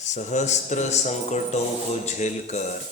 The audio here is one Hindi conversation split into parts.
सहस्त्र संकटों को झेलकर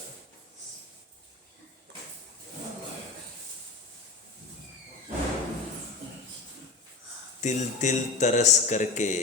तिल तिल तरस करके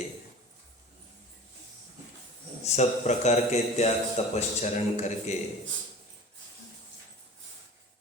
सब प्रकार के त्याग तपश्चरण करके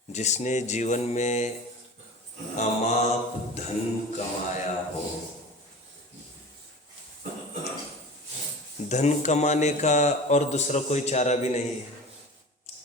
जिसने जीवन में अमाप धन कमाया हो, धन कमाने का और दूसरा कोई चारा भी नहीं है।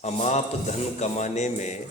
अमाप धन कमाने में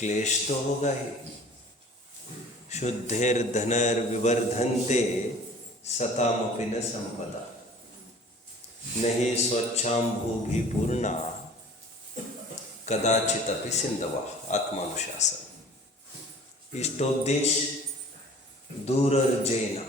क्लेश तो होगा ही। शुद्धेर धनर विवर्धन्ते सतामपि न संपदा, नहीं स्वच्छांभूभि पूर्णा कदाचिदपि सिंधवा। आत्मानुशासन, इष्टोपदेश दूरर्जेना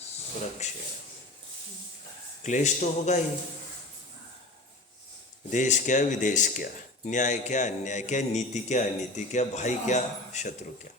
सुरक्षा। क्लेश तो होगा ही। देश क्या विदेश क्या, न्याय क्या अन्याय क्या, नीति क्या अनीति क्या, भाई क्या शत्रु क्या।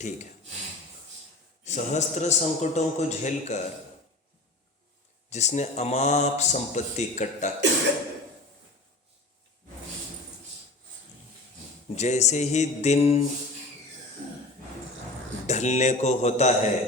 ठीक है। सहस्त्र संकटों को झेलकर जिसने अमाप संपत्ति इकट्ठा की, जैसे ही दिन ढलने को होता है,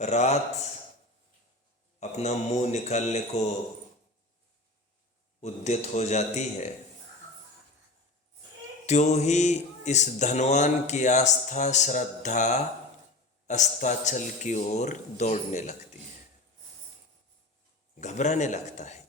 रात अपना मुंह निकालने को उद्यत हो जाती है, त्यों ही इस धनवान की आस्था श्रद्धा अस्ताचल की ओर दौड़ने लगती है, घबराने लगता है।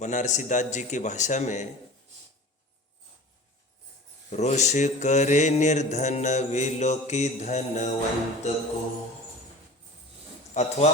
बनारसी दास जी की भाषा में रोष करे निर्धन विलोकी धनवंत को, अथवा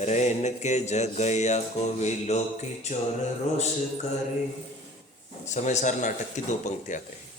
रैन के जगया को विलोकी चोर रोष करे। समयसार नाटक की दो पंक्तियां कही।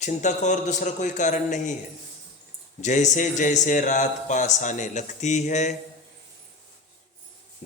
चिंता का और दूसरा कोई कारण नहीं है। जैसे जैसे रात पास आने लगती है,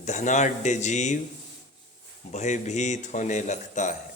धनाढ्य जीव भयभीत होने लगता है।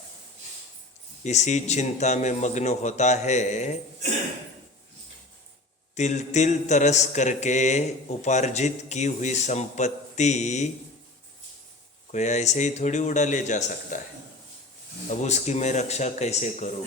इसी चिंता में मग्न होता है, तिल तिल तरस करके उपार्जित की हुई संपत्ति कोई ऐसे ही थोड़ी उड़ा ले जा सकता है। अब उसकी मैं रक्षा कैसे करूं?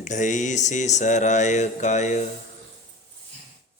ढई सी सराय काय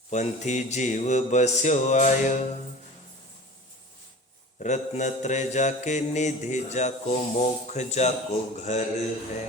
पंथी जीव बस्यो आय, रत्नत्रय जाके निधि जाको मोक्ष जाको घर है।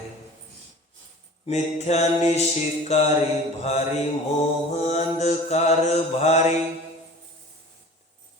मिथ्या निशिकारी भारी मोह अंधकार भारी,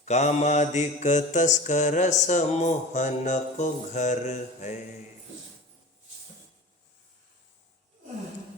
कामादिक तस्कर समोहन को घर है।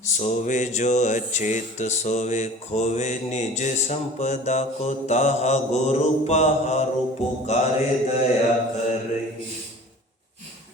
सोवे जो अचेत सोवे खोवे निज संपदा को, ताहा गुरु पहारु पुकारे दया करे।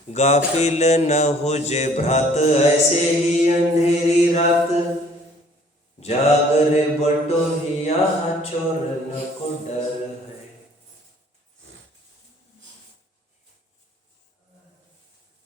गाफिल न हो जे भ्रात ऐसे ही अंधेरी रात, जागरे बटो ही यहाँ चोर न को डर है।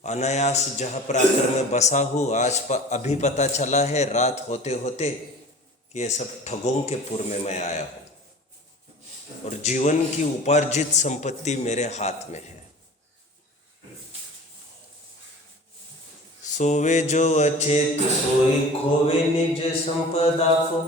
अनायास जहाँ पराक्रम में बसा हूँ, अभी पता चला है रात होते होते कि ये सब ठगों के पुर में मैं आया हूँ और जीवन की उपार्जित संपत्ति मेरे हाथ में है। सोवे जो अचेत सोई खोवे निज संपदा को,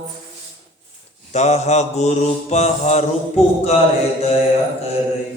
ताहा गुरु पहारु पुकारे दया करे।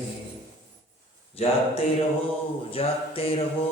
जागते रहो जागते रहो,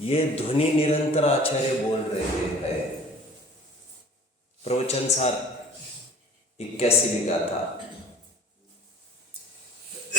ये ध्वनि निरंतर आचार्य बोल रहे हैं। प्रवचन सार 81वीं गाथा।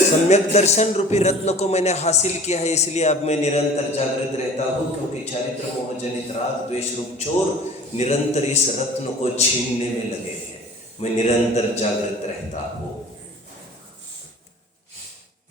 सम्यक दर्शन रूपी रत्न को मैंने हासिल किया है, इसलिए अब मैं निरंतर जागृत रहता हूँ, क्योंकि चारित्र मोह जनित राग द्वेष रूप चोर निरंतर इस रत्न को छीनने में लगे हैं। मैं निरंतर जागृत रहता हूँ।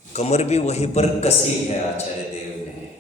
कमर भी वहीं पर कसी है आचार्य देव ने।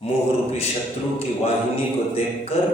मोह रूपी शत्रु की वाहिनी को देखकर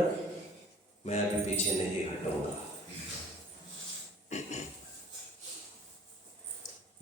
मैं अभी पीछे नहीं हटूंगा।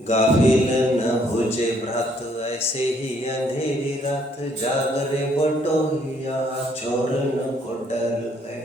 गाफिल न भुजे भ्रात, ऐसे ही अंधेरी रात, जागरे बटोहिया, चोरन को डर है।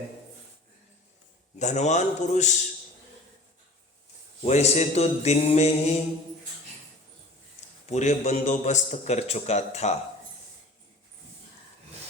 धनवान पुरुष वैसे तो दिन में ही पूरे बंदोबस्त कर चुका था,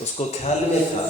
उसको ख्याल में था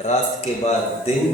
रात के बाद दिन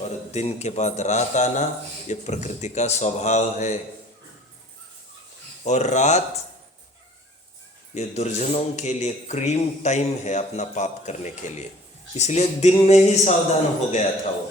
और दिन के बाद रात आना ये प्रकृति का स्वभाव है, और रात ये दुर्जनों के लिए क्रीम टाइम है अपना पाप करने के लिए, इसलिए दिन में ही सावधान हो गया था वो।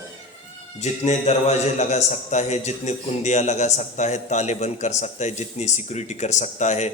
जितने दरवाजे लगा सकता है, जितने कुंडियाँ लगा सकता है, ताले बंद कर सकता है, जितनी सिक्योरिटी कर सकता है,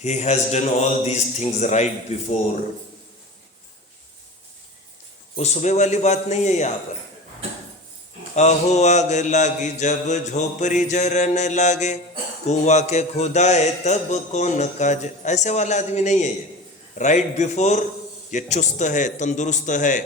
he has done all these things right before। वो सुबह वाली बात नहीं है यहाँ पर। अहो आग लागी जब झोपड़ी जरन लागे, कुआ के खुदाए तब कौन काज, ऐसे वाला आदमी नहीं है ये। राइट बिफोर ये चुस्त है, तंदुरुस्त है।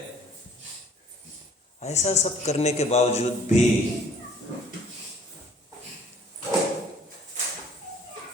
ऐसा सब करने के बावजूद भी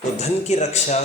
वो धन की रक्षा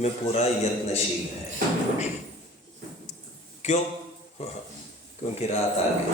में पूरा यत्नशील है। क्यों? क्योंकि रात आ गई,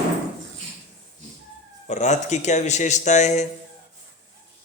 और रात की क्या विशेषताएं है?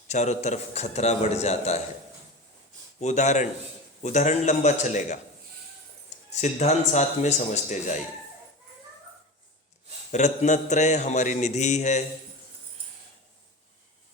चारों तरफ खतरा बढ़ जाता है। उदाहरण लंबा चलेगा, सिद्धांत साथ में समझते जाइए। रत्नत्रय हमारी निधि है,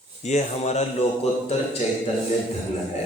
ये हमारा लोकोत्तर चैतन्य धन है।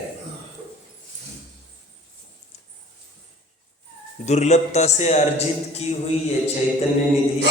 दुर्लभता से अर्जित की हुई ये चैतन्य निधि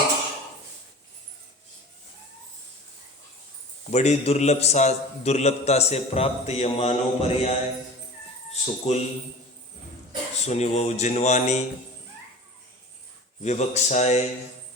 बड़ी दुर्लभता से प्राप्त ये मानव पर्याय, सुकुल, सुनिवो जिनवानी, विवक्षाए,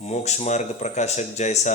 मोक्ष मार्ग प्रकाशक जैसा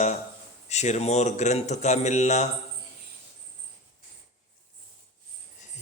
शिरमौर ग्रंथ का मिलना,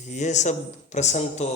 ये सब प्रसंग तो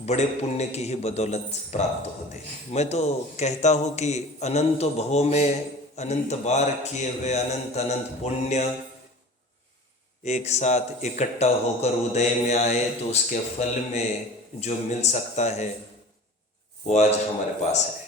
बड़े पुण्य की ही बदौलत प्राप्त होते हैं। मैं तो कहता हूँ कि अनंत भवों में अनंत बार किए हुए अनंत अनंत पुण्य एक साथ इकट्ठा होकर उदय में आए तो उसके फल में जो मिल सकता है वो आज हमारे पास है।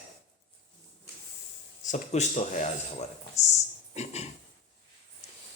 सब कुछ तो है आज हमारे पास।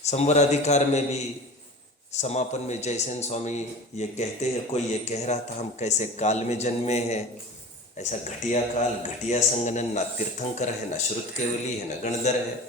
संवर अधिकार में भी समापन में जयसेन स्वामी ये कहते हैं, कोई ये कह रहा था हम कैसे काल में जन्मे हैं, ऐसा घटिया काल, घटिया संगनन, ना तीर्थंकर है, ना श्रुत केवली है, ना गणधर है।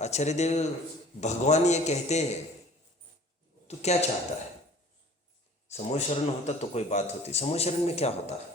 आचार्य देव भगवान ये कहते हैं तो क्या चाहता है? समोशरण होता तो कोई बात होती, समोशरण में क्या होता है?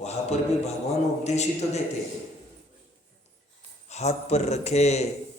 वहां पर भी भगवान उपदेश ही तो देते हैं। हाथ पर रखे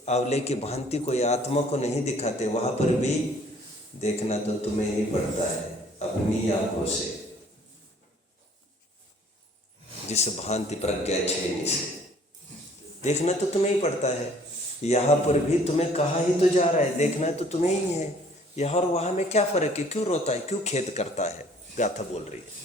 आंवले की भांति कोई आत्मा को नहीं दिखाते, वहां पर भी देखना तो तुम्हें ही पड़ता है अपनी आंखों से, जिस भांति प्रज्ञा छेनी से देखना तो तुम्हें ही पड़ता है। यहाँ पर भी तुम्हें कहा ही तो जा रहा है, देखना तो तुम्हें ही है। यहाँ और वहां में क्या फर्क है? क्यों रोता है, क्यों खेद करता है? गाथा बोल रही है।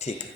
ठीक है,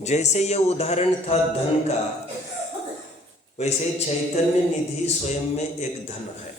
जैसे ये उदाहरण था धन का, वैसे चैतन्य निधि स्वयं में एक धन है।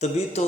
तभी तो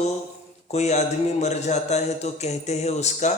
कोई आदमी मर जाता है तो कहते हैं उसका,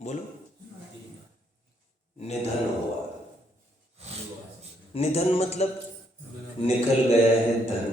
बोलो, निधन हुआ। निधन मतलब निकल गया है धन।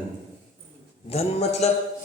धन मतलब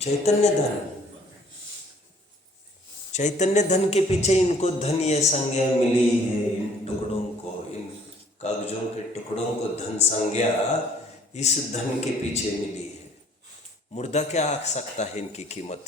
चैतन्य धन। चैतन्य धन के पीछे इनको धन ये संज्ञा मिली है। इन टुकड़ों को, इन कागजों के टुकड़ों को धन संज्ञा इस धन के पीछे मिली है। मुर्दा क्या आख सकता है इनकी कीमत?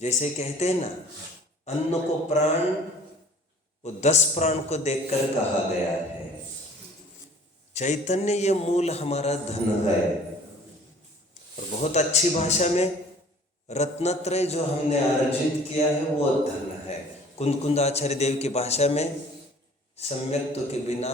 जैसे कहते हैं ना, अन्न को प्राण, वो 10 प्राण को देखकर कहा गया है। चैतन्य ये मूल हमारा धन है। और बहुत अच्छी भाषा में रत्नत्रय जो हमने अर्जित किया है वो धन है। कुंद आचार्य देव की भाषा में सम्यक्त्व के बिना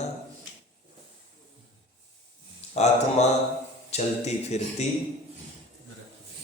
आत्मा चलती फिरती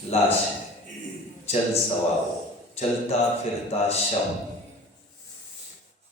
लाश है, चल सवाओ, चलता फिरता शव।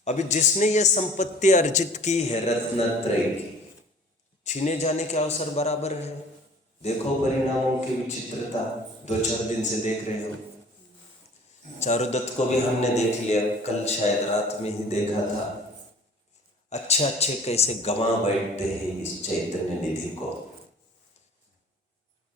अभी जिसने ये संपत्ति अर्जित की है रत्नत्रय की, छीने जाने के अवसर बराबर है। देखो परिणामों की विचित्रता, 2-4 दिन से देख रहे हो। चारुदत्त को भी हमने देख लिया, कल शायद रात में ही देखा था। अच्छे अच्छे कैसे गंवा बैठते हैं इस चैतन्य निधि को।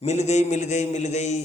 मिल गई मिल गई मिल गई।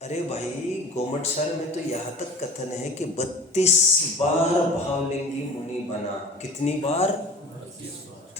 अरे भाई, गोमटसार में तो यहाँ तक कथन है कि 32 बार भावलिंगी मुनि बना। कितनी बार?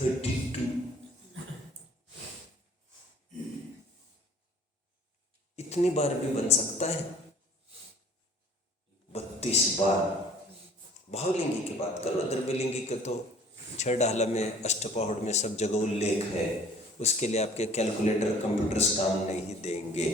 32। इतनी बार भी बन सकता है? 32 बार। भावलिंगी की बात करो, द्रव्यलिंगी के तो 6 डाला में, अष्टपहड़ में सब जगह उल्लेख है। उसके लिए आपके कैलकुलेटर कंप्यूटर्स काम नहीं देंगे।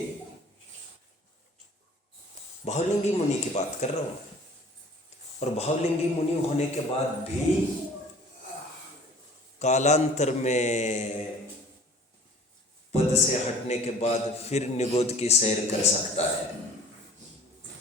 भावलिंगी मुनि की बात कर रहा हूँ। और भावलिंगी मुनि होने के बाद भी कालांतर में पद से हटने के बाद फिर निगोद की सैर कर सकता है।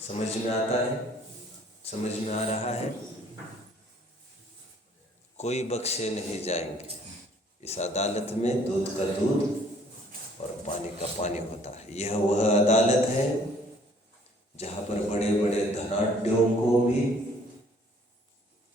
समझ में आता है? समझ में आ रहा है? कोई बख्शे नहीं जाएंगे। इस अदालत में दूध का दूध और पानी का पानी होता है। यह वह अदालत है जहाँ पर बड़े बड़े धनाढ्यों को भी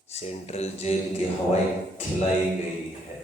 सेंट्रल जेल की हवाएं खिलाई गई है,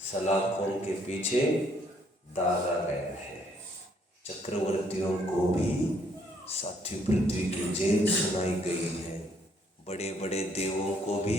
सलाखों के पीछे दागा गया है। चक्रवर्तियों को भी सातवीं पृथ्वी की जेल सुनाई गई है। बड़े बड़े देवों को भी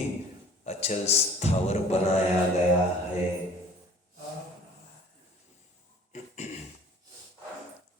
अचल स्थावर बनाया गया है।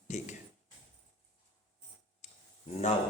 ठीक है। नाउ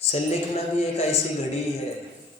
संलेखना भी एक ऐसी घड़ी है।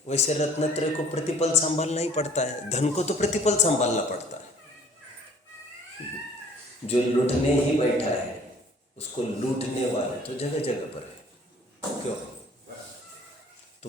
वैसे रत्नत्रय को प्रतिपल संभालना ही पड़ता है, धन को तो प्रतिपल संभालना पड़ता है। जो लूटने ही बैठा है उसको लूटने वाले तो जगह जगह पर है। क्यों?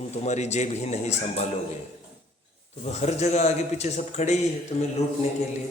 तुम्हारी जेब ही नहीं संभालोगे तो हर जगह आगे पीछे सब खड़े ही है तुम्हें लूटने के लिए।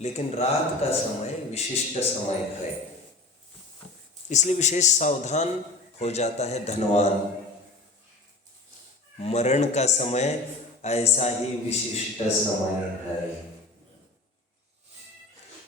लेकिन रात का समय विशिष्ट समय है, इसलिए विशेष सावधान हो जाता है धनवान। मरण का समय ऐसा ही विशिष्ट समय है।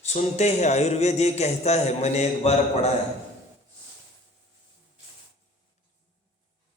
सुनते हैं, आयुर्वेद ये कहता है, मैंने एक बार पढ़ा है,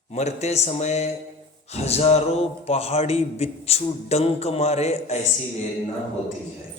मरते समय हजारों पहाड़ी बिच्छू डंक मारे ऐसी वेदना होती है।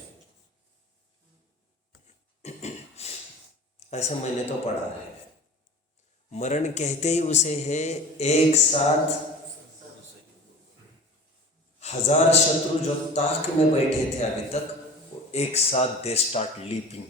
ऐसा मैंने तो पढ़ा है। मरण कहते ही उसे है एक साथ 1000 शत्रु जो ताक में बैठे थे अभी तक, वो एक साथ दे स्टार्ट लीपिंग।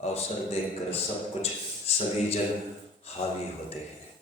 अवसर देखकर सब कुछ सभी जन हावी होते हैं।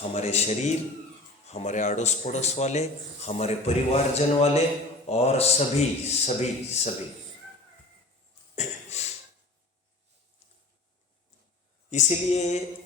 हमारे शरीर, हमारे अड़ोस पड़ोस वाले, हमारे परिवारजन वाले और सभी सभी सभी। इसलिए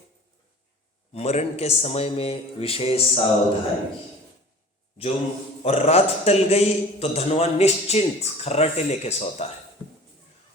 मरण के समय में विशेष सावधानी। जो और रात टल गई तो धनवान निश्चिंत खर्राटे लेके सोता है।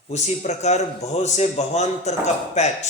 उसी प्रकार भव से भवांतर का पैच,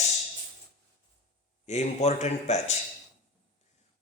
ये इंपॉर्टेंट पैच,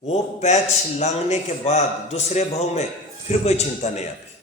वो पैच लांगने के बाद दूसरे भव में फिर कोई चिंता नहीं आती।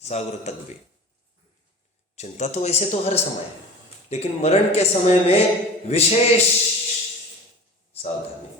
सागर तक भी चिंता तो वैसे तो हर समय है, लेकिन मरण के समय में विशेष सावधानी।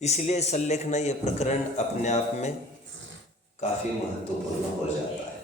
इसलिए संलेखना यह प्रकरण अपने आप में काफी महत्वपूर्ण हो जाता है।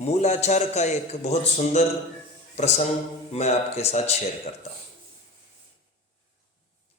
मूलाचार का एक बहुत सुंदर प्रसंग मैं आपके साथ शेयर करता हूं।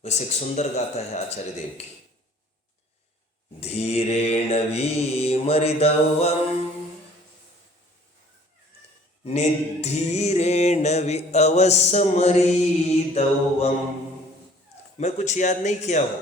वैसे एक सुंदर गाथा है आचार्य देव की। धीरेण विमरिदवम् निधीरेण वि अवसमरिदवम्। मैं कुछ याद नहीं किया हूं,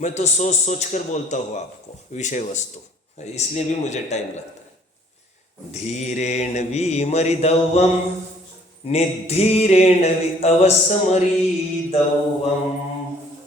मैं तो सोच सोच कर बोलता हूं आपको विषय वस्तु, इसलिए भी मुझे टाइम लगता है। धीरेण विमरिदवम् निधीरेण वि अवसमरिदवम्।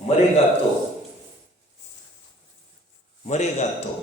मरेगा तो मरेगा तो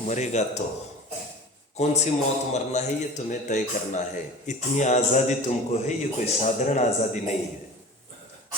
मरेगा तो कौन सी मौत मरना है ये तुम्हें तय करना है। इतनी आज़ादी तुमको है, ये कोई साधारण आज़ादी नहीं है।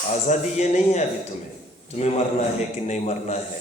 आज़ादी ये नहीं है अभी तुम्हें मरना है कि नहीं मरना है।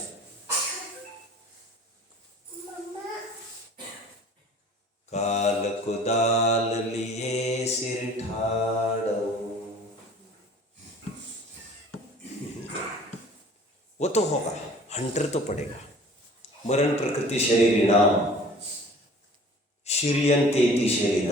काल कुदाल लिए सिर ठाड़ो, वो तो होगा, हंटर तो पड़ेगा। मरण प्रकृति शरीर नाम शरीयंतेति शरीर।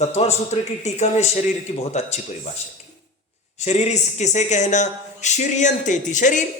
तत्व सूत्र की टीका में शरीर की बहुत अच्छी परिभाषा की। शरीर किसे कहना? शरीयंतेति, शरीर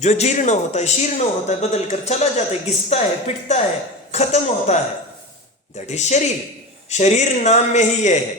जो जीर्ण होता है, शीर्ण होता है, बदल कर चला जाता है, घिसता है, पिटता है, खत्म होता है, दैट इज शरीर। शरीर नाम में ही यह है।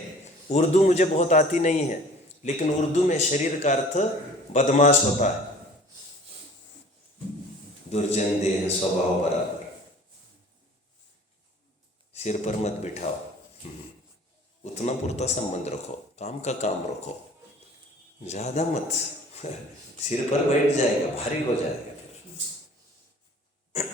उर्दू मुझे बहुत आती नहीं है, लेकिन उर्दू में शरीर का अर्थ बदमाश होता है। दुर्जन देह स्वभाव बराबर, सिर पर मत बिठाओ, उतना पुरता संबंध रखो, काम का काम रखो, ज्यादा मत। सिर पर बैठ जाएगा, भारी हो जाएगा।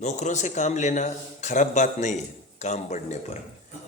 नौकरों से काम लेना खराब बात नहीं है, काम बढ़ने पर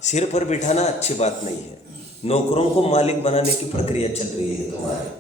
सिर पर बिठाना अच्छी बात नहीं है। नौकरों को मालिक बनाने की प्रक्रिया चल रही है तुम्हारी,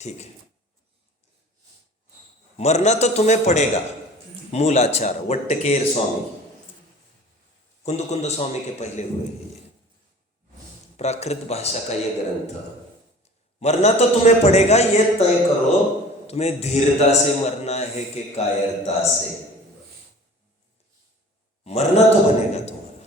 ठीक है। मरना तो तुम्हें पड़ेगा। मूलाचार वट्टकेर स्वामी, कुंद कुंद स्वामी के पहले हुए ये प्राकृत भाषा का ये ग्रंथ। मरना तो तुम्हें पड़ेगा, ये तय करो तुम्हें धीरता से मरना है कि कायरता से। मरना तो बनेगा तुम्हारा।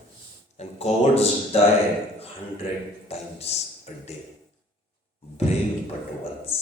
And cowards die 100 times a day, brave but once।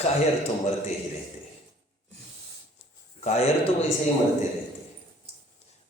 कायर तो मरते ही रहते, कायर तो वैसे ही मरते रहते,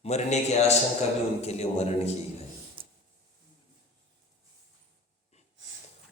मरने की आशंका भी उनके लिए मरण ही है।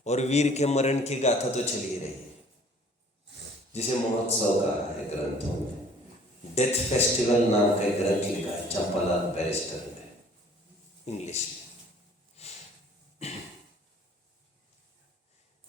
और वीर के मरण की गाथा तो चली रही है, जिसे महोत्सव कहा है ग्रंथों में। डेथ फेस्टिवल नाम का एक ग्रंथ लिखा है चंपालाल बैरिस्टर ने, इंग्लिश में।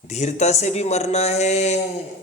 धीरता से भी मरना है।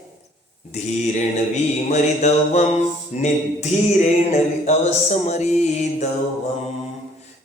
धीरेण विमरिदवम निधीरेण अवसमरिदवम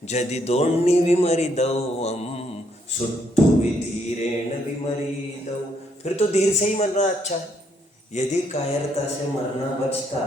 जदि दोण्णि विमरिदवम सुट्ठु विधीरेण विमरिदव। फिर तो धीर से ही मरना अच्छा है। यदि कायरता से मरना बचता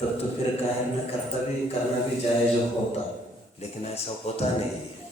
तब तो फिर कायर न करना भी जायज होता, लेकिन ऐसा होता नहीं है,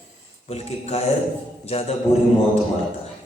बल्कि कायर ज्यादा बुरी मौत मरता है।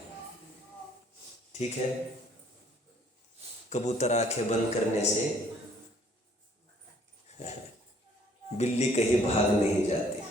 ठीक है, कबूतर आंखें बंद करने से बिल्ली कहीं भाग नहीं जाती।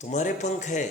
तुम्हारे पंख है,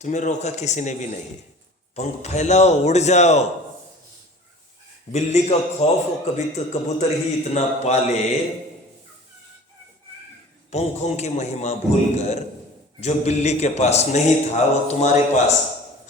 तुम्हें रोका किसी ने भी नहीं। पंख फैलाओ, उड़ जाओ। बिल्ली का खौफ कभी तो कबूतर ही इतना पाले, पंखों की महिमा भूलकर जो बिल्ली के पास नहीं था वो तुम्हारे पास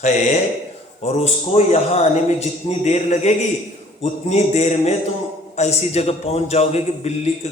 है। और उसको यहाँ आने में जितनी देर लगेगी उतनी देर में तुम ऐसी जगह पहुंच जाओगे कि बिल्ली के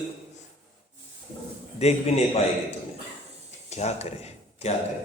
देख भी नहीं पाएगी तुम्हें। क्या करे, क्या करे?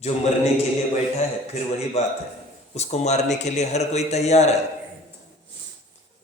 जो मरने के लिए बैठा है, फिर वही बात है, उसको मारने के लिए हर कोई तैयार है।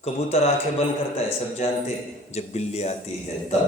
कबूतर आंखें बंद करता है, सब जानते हैं, जब बिल्ली आती है तब।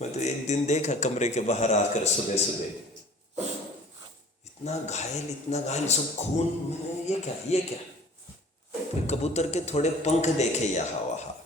मैं तो एक दिन देखा कमरे के बाहर आकर सुबह सुबह, इतना घायल सब खून में, ये क्या? फिर कबूतर के थोड़े पंख देखे यहाँ वहाँ,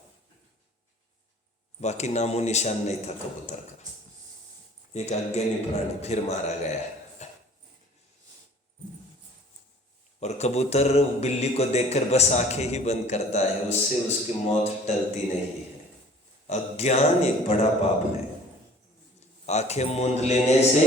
बाकी नामो निशान नहीं था कबूतर का। एक अज्ञानी प्राणी फिर मारा गया। और कबूतर बिल्ली को देखकर बस आंखें ही बंद करता है, उससे उसकी मौत टलती नहीं है। अज्ञान एक बड़ा पाप है। आंखें मूंद लेने से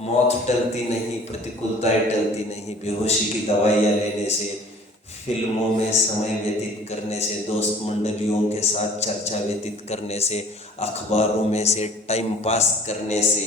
मौत टलती नहीं, प्रतिकूलताएं टलती नहीं। बेहोशी की दवाइयाँ लेने से, फिल्मों में समय व्यतीत करने से, दोस्त मंडलियों के साथ चर्चा व्यतीत करने से, अखबारों में से टाइम पास करने से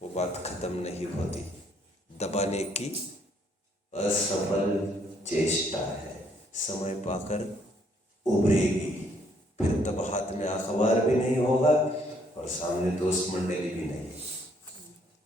वो बात खत्म नहीं होती। दबाने की असफल चेष्टा है, समय पाकर उभरेगी। फिर तब हाथ में अखबार भी नहीं होगा और सामने दोस्त मंडली भी नहीं।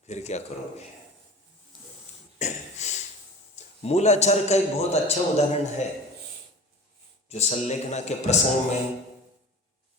फिर क्या करोगे? मूलाचार का एक बहुत अच्छा उदाहरण है जो संलेखना के प्रसंग में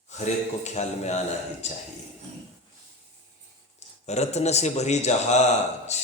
हर एक को ख्याल में आना ही चाहिए। रत्न से भरी जहाज,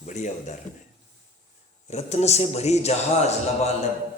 बढ़िया उदाहरण है। रत्न से भरी जहाज लबालब।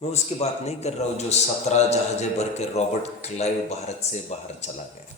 मैं उसकी बात नहीं कर रहा हूं जो 17 जहाजें भर के रॉबर्ट क्लाइव भारत से बाहर चला गया।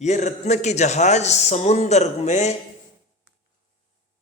ये रत्न की जहाज समुद्र में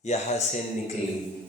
यहां से निकली,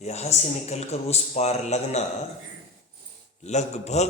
यहां से निकलकर उस पार लगना लगभग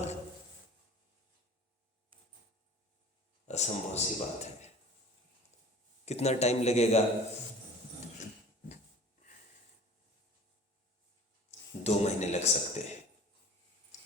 असंभव सी बात है। कितना टाइम लगेगा? 2 महीने लग सकते हैं।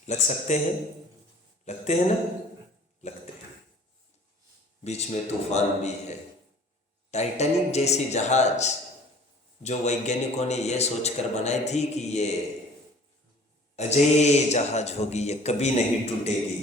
लग सकते हैं? लगते हैं ना? लगते हैं। बीच में तूफान भी है। टाइटैनिक जैसी जहाज जो वैज्ञानिकों ने यह सोचकर बनाई थी कि ये अजेय जहाज होगी, ये कभी नहीं टूटेगी।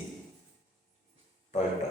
टॉयटा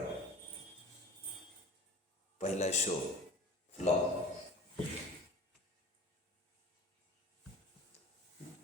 पहला शो फ्लॉप।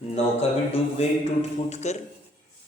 नौका भी डूब गई टूट फूट कर,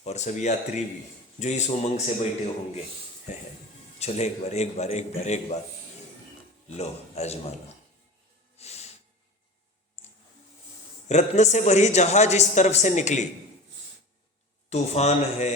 और सब यात्री भी जो इस उमंग से बैठे होंगे चलो एक बार लो आजमा लो। रत्न से भरी जहाज इस तरफ से निकली, तूफान है,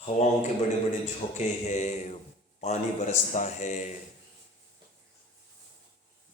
हवाओं के बड़े बड़े झोंके हैं, पानी बरसता है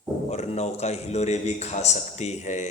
और नौका हिलोरे भी खा सकती है।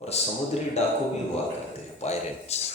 और समुद्री डाकू भी हुआ करते हैं, पायरेट्स,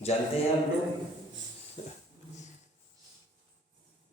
जानते हैं आप लोग?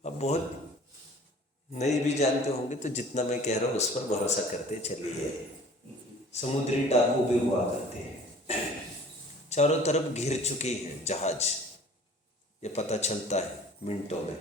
अब बहुत नहीं भी जानते होंगे तो जितना मैं कह रहा हूं उस पर भरोसा करते चलिए। समुद्री डाकू भी हुआ करते हैं। चारों तरफ घिर चुकी है जहाज, ये पता चलता है मिनटों में।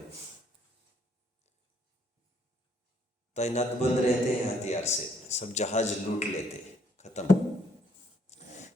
तैनात बंद रहते हैं हथियार से, सब जहाज लूट लेते, खत्म।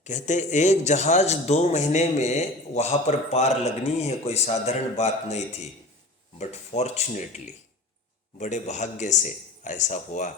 कहते एक जहाज 2 महीने में वहां पर पार लगनी है कोई साधारण बात नहीं थी। बट फॉर्चुनेटली, बड़े भाग्य से ऐसा हुआ।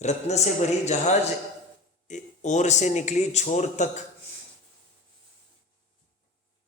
रत्न से भरी जहाज ओर से निकली छोर तक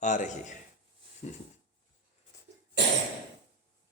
आ रही है।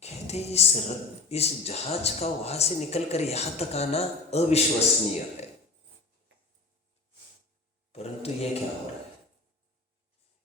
कहते इस जहाज का वहां से निकलकर यहां तक आना अविश्वसनीय है। परंतु ये क्या हो रहा है?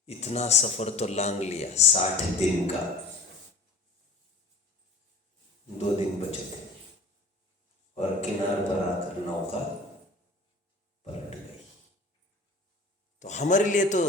इतना सफर तो लांग लिया, 60 दिन का। 2 दिन बचे थे और किनार पर आकर नौका पलट गई। तो हमारे लिए तो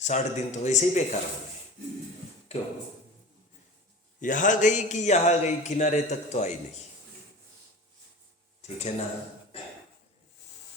60 दिन तो वैसे ही बेकार हो गए। क्यों? यहां गई कि यहां गई, किनारे तक तो आई नहीं। ठीक है ना?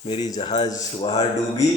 मेरी जहाज वहां डूबी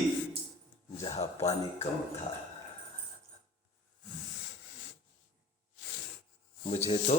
जहां पानी कम था। मुझे तो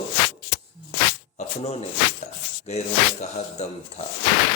अपनों ने लूटा, गैरों ने कहा दम था।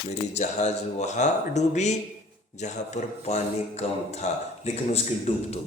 मेरी जहाज वहां डूबी जहां पर पानी कम था, लेकिन उसकी डूब तो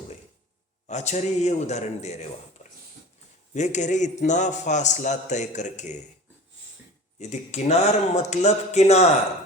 गई। आचार्य ये उदाहरण दे रहे वहां पर। वे कह रहे इतना फासला तय करके, यदि किनार मतलब किनार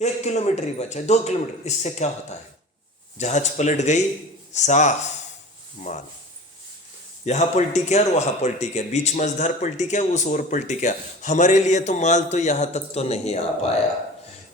1 किलोमीटर ही बचा, 2 किलोमीटर, इससे क्या होता है? जहाज पलट गई, साफ माल। यहां पलटी क्या और वहां पलटी क्या, बीच मझधार पलटी क्या, उस ओर पलटी क्या। हमारे लिए तो माल तो यहां तक तो नहीं आ पाया।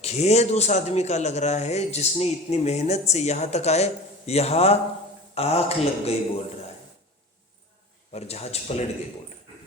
खेद उस आदमी का लग रहा है जिसने इतनी मेहनत से यहां तक आए, यहां आंख लग गई बोल रहा है, और जहाज पलट गई बोल रहा है।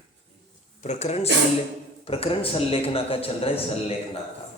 प्रकरण संलेखना का चल रहा है, संलेखना का।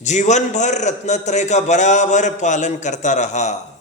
जीवन भर रत्नत्रय का बराबर पालन करता रहा,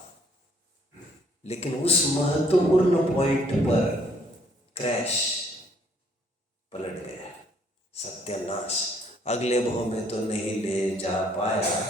लेकिन उस महत्वपूर्ण पॉइंट पर क्रैश, पलट गया, सत्यानाश। अगले भाव में तो नहीं ले जा पाया।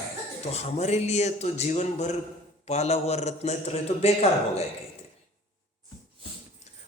तो हमारे लिए तो जीवन भर पाला हुआ रत्नत्रय तो बेकार हो गए, कहते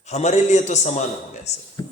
हमारे लिए तो समान हो गया सब।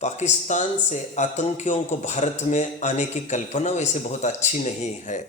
पाकिस्तान से आतंकियों को भारत में आने की कल्पना वैसे बहुत अच्छी नहीं है,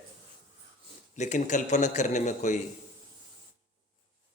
लेकिन कल्पना करने में कोई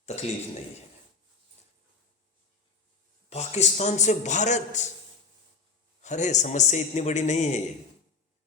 तकलीफ नहीं है। पाकिस्तान से भारत, अरे समस्या इतनी बड़ी नहीं है। ये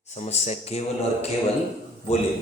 समस्या केवल और केवल बोले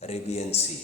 Arabian sea,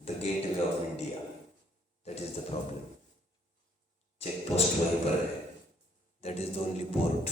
the gateway of India, that is the problem. Check post वहीं पर है, that is the only port.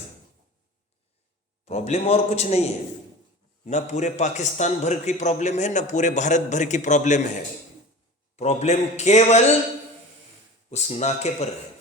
Problem और कुछ नहीं है, ना पूरे पाकिस्तान भर की प्रॉब्लम है, ना पूरे भारत भर की प्रॉब्लम है। प्रॉब्लम केवल उस नाके पर है।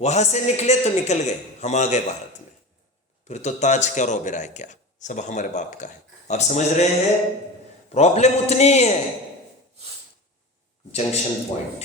वहां से निकले तो निकल गए, हम आ गए भारत में, फिर तो ताज क्या और ओबेरॉय क्या, सब हमारे बाप का है। आप समझ रहे हैं? प्रॉब्लम उतनी ही है, जंक्शन पॉइंट।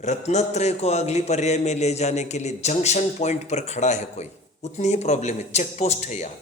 रत्नत्रय को अगली पर्याय में ले जाने के लिए जंक्शन पॉइंट पर खड़ा है कोई, उतनी ही प्रॉब्लम है। चेक पोस्ट है यहाँ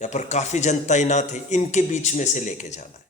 पर काफी जन तैनात है, इनके बीच में से लेके जाना है।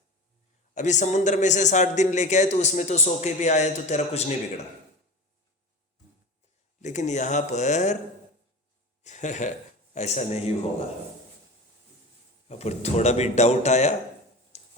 अभी समुद्र में से 60 दिन लेके आए तो उसमें तो 100 के भी आए तो तेरा कुछ नहीं बिगड़ा, लेकिन यहां पर ऐसा नहीं होगा। पर थोड़ा भी डाउट आया,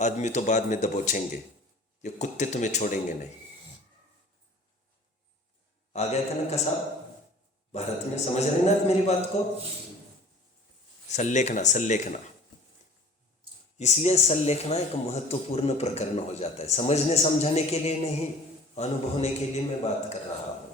आदमी तो बाद में दबोचेंगे, ये कुत्ते तुम्हें छोड़ेंगे नहीं। आ गया था ना कसाब भारत में, समझ रहे ना आप मेरी बात को? सल्लेखना, इसलिए सल्लेखना एक महत्वपूर्ण प्रकरण हो जाता है। समझने समझाने के लिए नहीं, अनुभवने के लिए मैं बात कर रहा हूँ।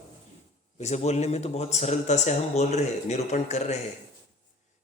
वैसे बोलने में तो बहुत सरलता से हम बोल रहे हैं, निरूपण कर रहे हैं,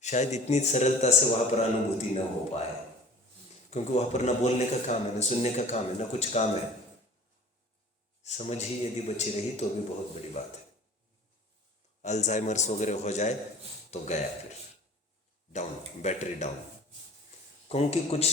शायद इतनी सरलता से वहाँ पर अनुभूति न हो पाए, क्योंकि वहाँ पर ना बोलने का काम है, ना सुनने का काम है, ना कुछ काम है। समझ ही यदि बची रही तो भी बहुत बड़ी बात है। अल्जाइमर्स वगैरह हो जाए तो गया, फिर डाउन, बैटरी डाउन। क्योंकि कुछ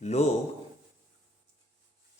लोग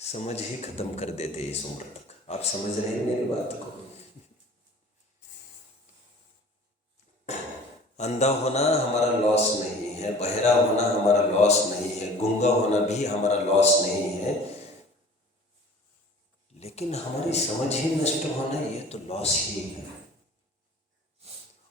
समझ ही खत्म कर देते इस उम्र तक। आप समझ रहे हैं मेरी बात को? अंधा होना हमारा लॉस नहीं है, बहरा होना हमारा लॉस नहीं है, गूंगा होना भी हमारा लॉस नहीं है, लेकिन हमारी समझ ही नष्ट होना ये तो लॉस ही है।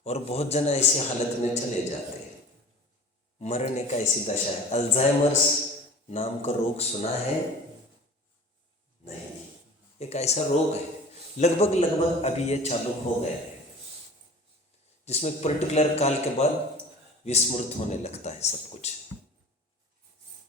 और बहुत जन ऐसी हालत में चले जाते हैं, मरने का ऐसी दशा है। अल्जाइमर्स नाम का रोग सुना है? नहीं, एक ऐसा रोग है, लगभग अभी ये चालू हो गया है, जिसमें एक पर्टिकुलर काल के बाद विस्मृत होने लगता है सब कुछ।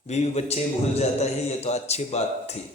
बीवी बच्चे भूल जाता है, ये तो अच्छी बात थी,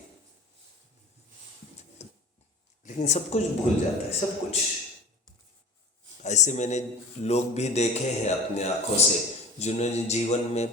लेकिन सब कुछ भूल जाता है, सब कुछ। ऐसे मैंने लोग भी देखे हैं अपने आंखों से, जिन्होंने जीवन में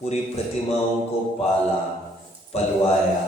पूरी प्रतिमाओं को पाला, पलवाया,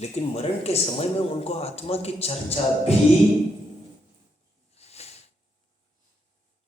लेकिन मरण के समय में उनको आत्मा की चर्चा भी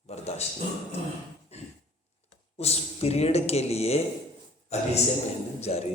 बर्दाश्त नहीं। उस पीरियड के लिए अभी से मेहनत जारी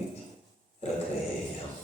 रख रहे हैं हम।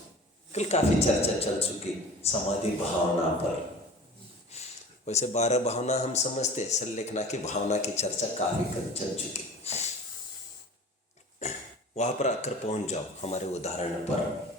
कल काफ़ी चर्चा चल चुकी समाधि भावना पर। वैसे 12 भावना हम समझते, सल्लेखना की भावना की चर्चा काफ़ी चल चुकी। वहाँ पर आकर पहुँच जाओ हमारे उदाहरण पर।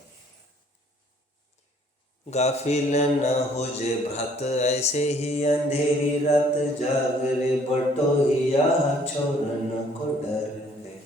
गाफिल न हो जे भ्रात, ऐसे ही अंधेरी रात, जागरे बटोहिया छोरन को डर है।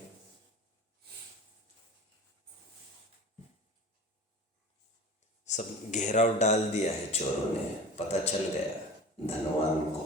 सब घेराव डाल दिया है चोरों ने, पता चल गया धनवान को।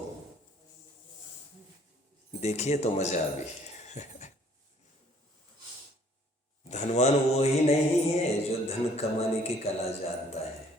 देखिए तो मजा अभी। धनवान वो ही नहीं है जो धन कमाने की कला जानता है।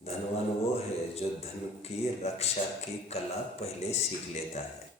धनवान वो है जो धन की रक्षा की कला पहले सीख लेता है,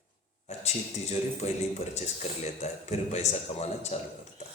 अच्छी तिजोरी पहले ही परचेस कर लेता है, फिर पैसा कमाना चालू करता है।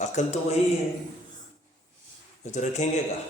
अकल तो वही है, तो रखेंगे का?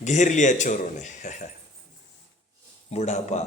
घेर लिया चोरों ने। बुढ़ापा,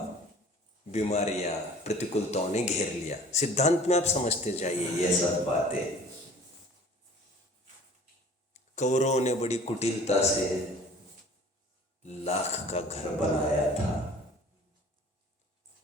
बीमारियां, प्रतिकूलताओं ने घेर लिया। सिद्धांत में आप समझते जाइए ये सब बातें। कौरवों ने बड़ी कुटिलता से लाख का घर बनाया था,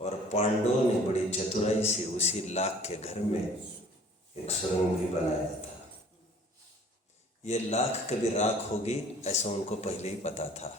और पांडवों ने बड़ी चतुराई से उसी लाख के घर में एक सुरंग भी बनाया था। ये लाख कभी राख होगी, ऐसा उनको पहले ही पता था।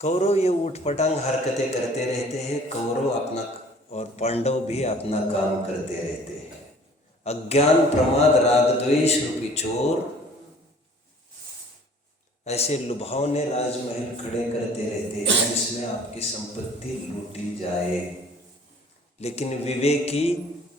कौरव ये ऊटपटांग हरकतें करते रहते हैं, कौरव अपना और पांडव भी अपना काम करते रहते हैं। अज्ञान प्रमाद राग द्वेष रूपी चोर ऐसे लुभावने राजमहल खड़े करते रहते हैं जिसमें आपकी संपत्ति लूटी जाए। लेकिन विवेकी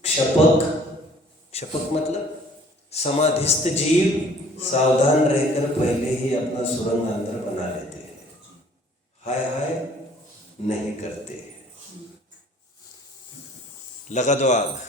क्षपक, क्षपक मतलब समाधिस्थ जीव सावधान रहकर पहले ही अपना सुरंग अंदर बना लेते हैं, हाय हाय नहीं करते। लगा दो आग,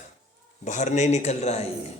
बाहर नहीं निकल रहा है, ये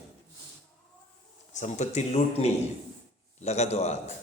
संपत्ति लूटनी है, लगा दो आग।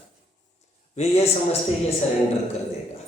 वे ये समझते ये सरेंडर कर देगा।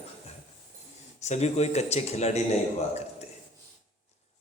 सभी कोई कच्चे खिलाड़ी नहीं हुआ करते।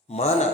माना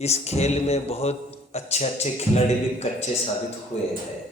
इस खेल में बहुत अच्छे अच्छे खिलाड़ी भी कच्चे साबित हुए हैं,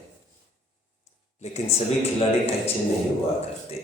लेकिन सभी खिलाड़ी कच्चे नहीं हुआ करते।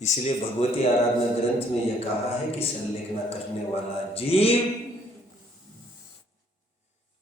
इसलिए भगवती आराधना ग्रंथ में यह कहा है कि संलेखना करने वाला जीव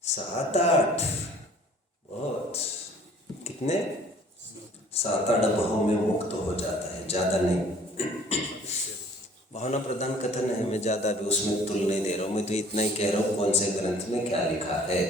7-8 बहुत कितने 7-8 भाव में मुक्त हो जाता है, ज़्यादा नहीं। भावना प्रधान कथन है, मैं ज़्यादा भी उसमें तुल नहीं दे रहा हूँ, मैं तो इतना ही कह रहा हूँ कौन से ग्रंथ में क्या लिखा है।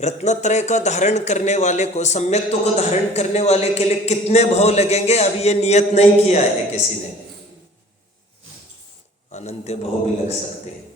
रत्नत्रय का धारण करने वाले को, सम्यक्तों को धारण करने वाले के लिए कितने भाव लगेंगे अभी ये नियत नहीं किया है किसी ने। अनंत भाव भी लग सकते हैं।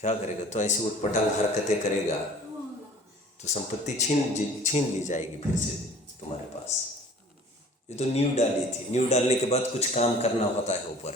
क्या करेगा? तो ऐसी उटपटांग हरकतें करेगा तो संपत्ति छीन ली जाएगी फिर से तुम्हारे पास। ये तो नींव डाली थी, नींव डालने के बाद कुछ काम करना होता है ऊपर,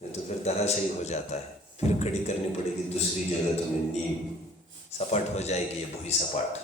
नहीं तो फिर धराशायी हो जाता है, फिर खड़ी करनी पड़ेगी दूसरी जगह, तुम्हें नींव सपाट हो जाएगी, ये भूमि सपाट।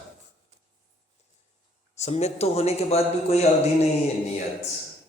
सम्यक तो होने के बाद भी कोई अवधि नहीं है नियत,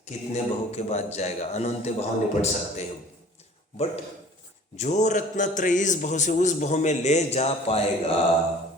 कितने भाव के बाद जाएगा, अनंत भाव निपट सकते हो। बट जो रत्नत्रय इस भाव से उस भाव में ले जा पाएगा,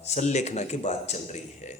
संलेखना की बात चल रही है,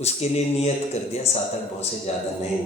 उसके लिए नियत कर दिया 7-8 भाव से ज़्यादा नहीं।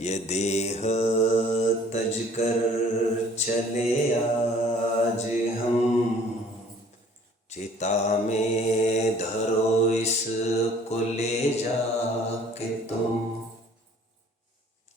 ये देह तज कर चले आज हम, चिता में धरो इसको ले जाके तुम।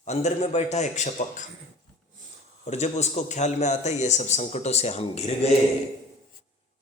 अंदर में बैठा है क्षपक, और जब उसको ख्याल में आता है ये सब संकटों से हम घिर गए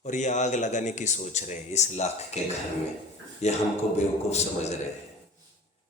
और ये आग लगाने की सोच रहे हैं इस लाख के घर में, ये हमको बेवकूफ़ समझ रहे हैं।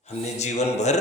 हमने जीवन भर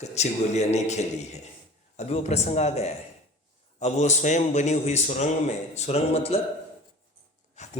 कच्ची गोलियां नहीं खेली है, अभी वो प्रसंग आ गया है। अब वो स्वयं बनी हुई सुरंग में, सुरंग मतलब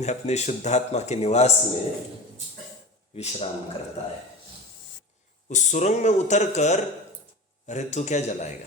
अपने शुद्धात्मा के निवास में विश्राम करता है। उस सुरंग में उतरकर, अरे तू क्या जलाएगा?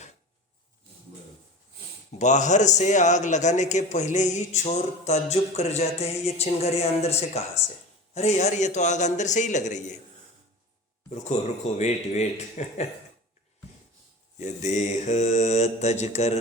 बाहर से आग लगाने के पहले ही चोर ताज्जुब कर जाते हैं, ये चिंगारी अंदर से कहाँ से? अरे यार ये तो आग अंदर से ही लग रही है। रुको रुको, वेट वेट। ये देह तज कर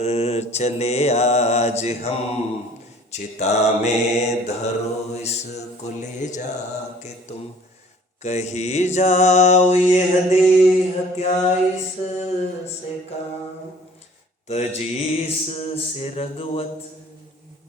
चले आज हम, चिता में धरो इसको ले जाके तुम। कही जाओ यह देह क्या इससे काम, तजीस से रगवत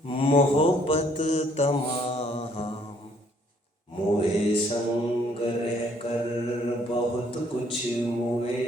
मोहब्बत तमाम। मुए संग रह कर बहुत कुछ मुए।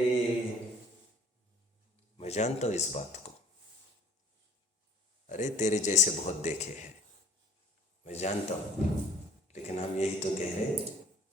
मैं जानता हूँ इस बात को, अरे तेरे जैसे बहुत देखे हैं, मैं जानता हूँ, लेकिन हम यही तो कह रहे हैं,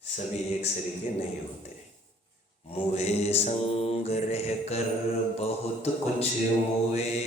सभी एक सरीके नहीं होते। मुए संग रह कर बहुत कुछ मुए,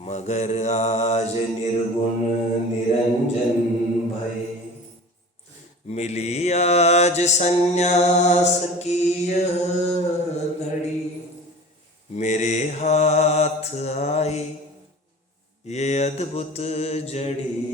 मगर आज निर्गुण निरंजन भय। मिली आज संन्यास की यह घड़ी, मेरे हाथ आई ये अद्भुत जड़ी।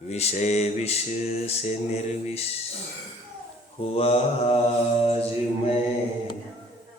विषय विष से निर्विष हुआ आज मैं,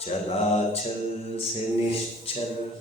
चलाचल से निश्चल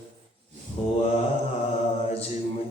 हुआ आज मैं।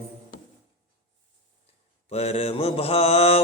परम भाव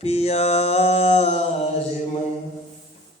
पियाज मन,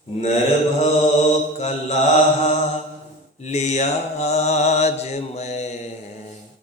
नरभव का लाहा लिया आज मैं।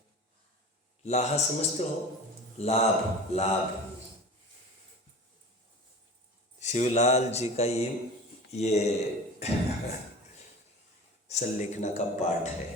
लाहा समझते हो? लाभ, लाभ। शिवलाल जी का ये संलेखना का पाठ है।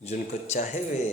जिनको चाहे वे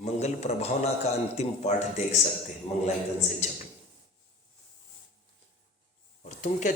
मंगल प्रभावना का अंतिम पाठ देख सकते हैं, मंगलायतन से छपी। और तुम क्या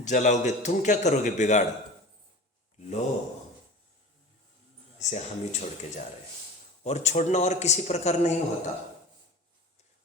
जलाओगे, तुम क्या करोगे बिगाड़? लो, इसे हम ही छोड़ के जा रहे हैं। और छोड़ना और किसी प्रकार नहीं होता।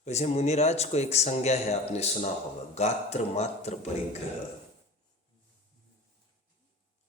वैसे मुनिराज को एक संज्ञा है, आपने सुना होगा, गात्र मात्र परिग्रह।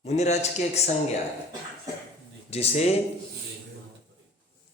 मुनिराज की एक संज्ञा है जिसे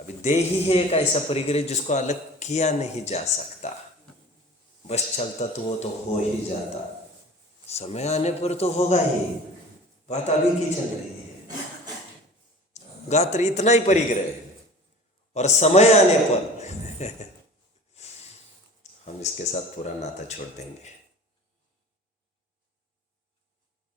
अभी दे ही है एक ऐसा परिग्रह जिसको अलग किया नहीं जा सकता। बस चलता तो वो तो हो ही जाता, समय आने पर तो होगा ही। बात अभी की चल रही है। गात्र इतना ही परिग्रह और समय आने पर हम इसके साथ पूरा नाता छोड़ देंगे।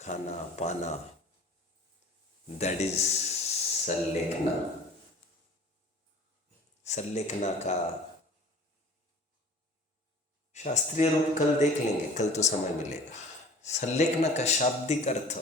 खाना पाना, दैट इज संलेखना। संलेखना का शास्त्रीय रूप कल देख लेंगे, कल तो समय मिलेगा। संलेखना का शाब्दिक अर्थ,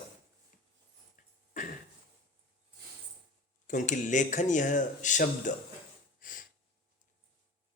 क्योंकि लेखन यह शब्द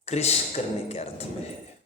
कृष करने के अर्थ में है।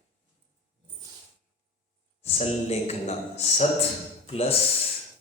संलेखना, सत प्लस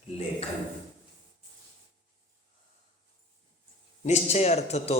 लेखन। निश्चय अर्थ तो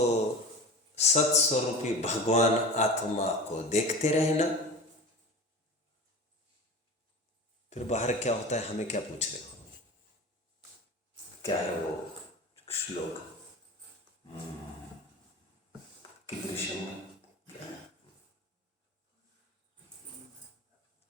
सत स्वरूपी भगवान आत्मा को देखते रहना। फिर बाहर क्या होता है हमें क्या पूछ रहे हो? क्या है वो श्लोक? कीदृशम,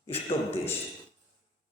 इष्टोपदेश।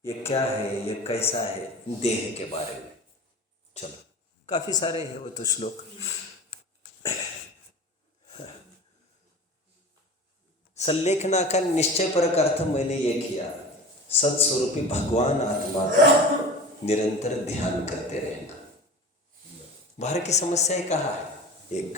ये क्या है, ये कैसा है, देह के बारे में। चलो, काफी सारे हैं वो तो श्लोक। संलेखना का निश्चय परक अर्थ मैंने ये किया, सत्स्वरूपी भगवान आत्मा का निरंतर ध्यान करते रहना। बाहर की समस्याएं कहाँ है? एक,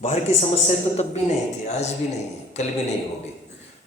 बाहर की समस्या तो तब भी नहीं थी, आज भी नहीं है, कल भी नहीं होगी।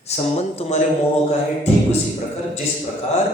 संबंध तुम्हारे मोह का है, ठीक उसी प्रकार जिस प्रकार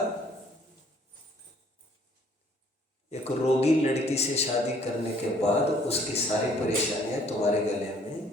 एक रोगी लड़की से शादी करने के बाद उसकी सारी परेशानियां तुम्हारे गले में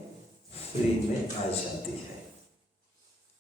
फ्री में आ जाती है।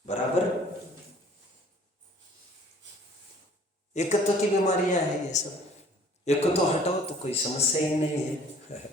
बराबर? एकत्व की बीमारियां हैं ये सब। एक तो हटाओ तो कोई समस्या ही नहीं है।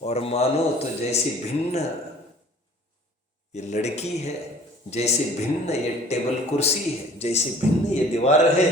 और मानो तो जैसी भिन्न ये लड़की है, जैसी भिन्न ये टेबल कुर्सी है, जैसी भिन्न ये दीवार है,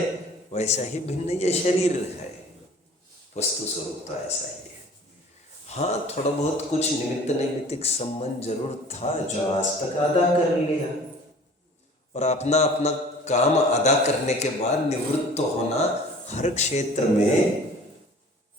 वैसा ही भिन्न ये शरीर है। वस्तु स्वरूप तो ऐसा ही है। हाँ, थोड़ा बहुत कुछ निमित्त नैमित्तिक संबंध जरूर था जो आज तक अदा कर लिया, और अपना अपना काम अदा करने के बाद निवृत्त होना हर क्षेत्र में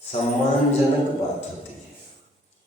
सम्मानजनक बात होती है।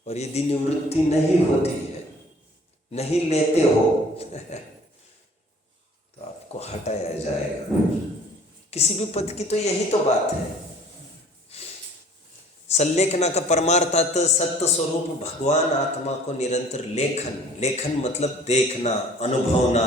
और यदि निवृत्ति नहीं होती है, नहीं लेते हो तो आपको हटाया जाएगा किसी भी पद की। तो यही तो बात है। संलेखना का परमार्थ सत्य स्वरूप भगवान आत्मा को निरंतर लेखन। लेखन मतलब देखना, अनुभवना,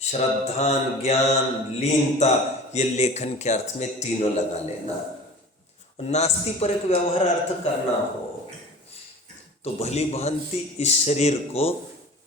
श्रद्धान, ज्ञान, लीनता, ये लेखन के अर्थ में तीनों लगा लेना। नास्ति पर एक व्यवहार अर्थ करना हो तो भली भांति इस शरीर को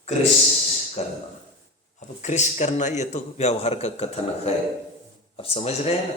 कृष करना। अब कृष करना ये तो व्यवहार का कथन है, अब समझ रहे हैं ना?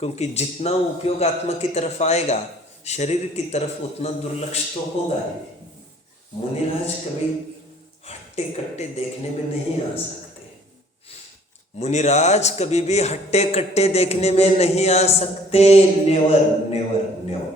क्योंकि जितना उपयोग आत्मा की तरफ आएगा, शरीर की तरफ उतना दुर्लक्ष तो होगा ही। मुनिराज कभी हट्टे कट्टे देखने में नहीं आ सकते। मुनिराज कभी भी हट्टे कट्टे देखने में नहीं आ सकते। Never never never.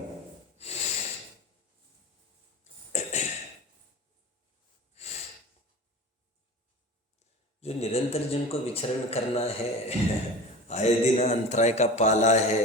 जो निरंतर जिनको विचरण करना है, आए दिन अंतराय का पाला है,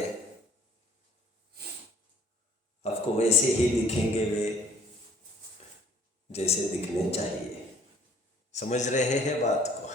आपको वैसे ही दिखेंगे वे जैसे दिखने चाहिए। समझ रहे हैं बात को?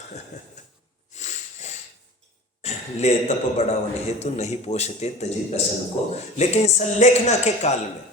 ले तप बढ़ावन हेतु नहीं पोषते तजी रसन को। लेकिन संलेखना के काल में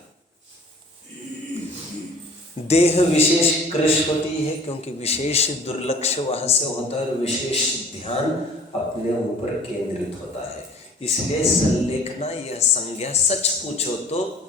देह विशेष कृश होती है, क्योंकि विशेष दुर्लक्ष्य वहां से होता है और विशेष ध्यान अपने ऊपर केंद्रित होता है। इसलिए संलेखना यह संज्ञा सच पूछो तो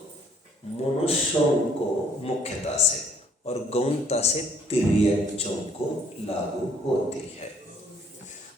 मनुष्यों को मुख्यता से और गौणता से तिर्यकों को लागू होती है।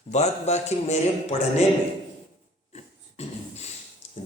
बात बाकी मेरे पढ़ने में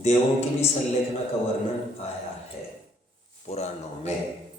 देवों की भी संलेखना का वर्णन आया है पुराणों में।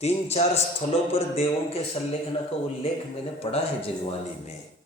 3-4 स्थलों पर देवों के संलेखना का उल्लेख मैंने पढ़ा है जिनवानी में,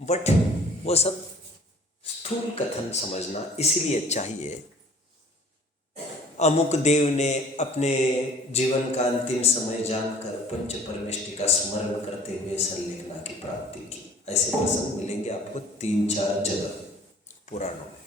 बट वो सब स्थूल कथन समझना इसलिए चाहिए। अमुक देव ने अपने जीवन का अंतिम समय जानकर पंच परमेष्टि का स्मरण करते हुए संलेखना की प्राप्ति की। ऐसे प्रसंग मिलेंगे आपको 3-4 जगह पुराणों में।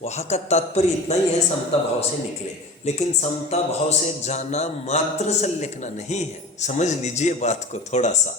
वहां का तात्पर्य इतना ही है, समता भाव से निकले। लेकिन समता भाव से जाना मात्र संलेखना नहीं है, समझ लीजिए बात को थोड़ा सा।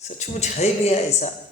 सचमुच है भी ऐसा,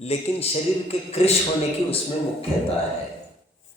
लेकिन शरीर के कृश होने की उसमें मुख्यता है,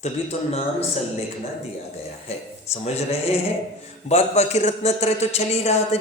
तभी तो नाम संलेखना दिया गया है। समझ रहे हैं बात? बाकी रत्नत्रय तो चल ही रहा था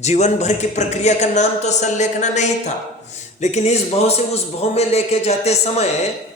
जीवन भर की प्रक्रिया का नाम तो संलेखना नहीं था। लेकिन इस भाव से उस भाव में लेके जाते समय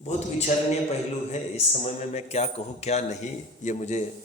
बहुत विचारणीय पहलू है। इस समय में मैं क्या कहूँ क्या नहीं, ये मुझे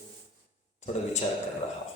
थोड़ा विचार कर रहा हूँ।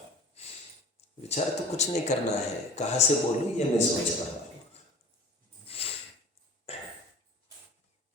विचार तो कुछ नहीं करना है, कहाँ से बोलूं ये मैं सोच रहा हूँ।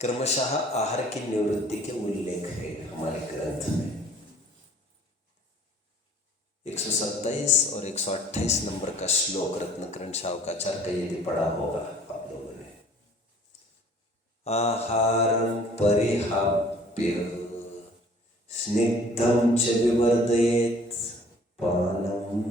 क्रमशः आहार की निवृत्ति के उल्लेख है हमारे ग्रंथ में। 127 और 128 नंबर का श्लोक रत्नकरण शावकाचार्य का यदि पढ़ा होगा आप लोगों ने। आहारं परिहाप्य स्निग्धं च विवर्धयेत्, पानं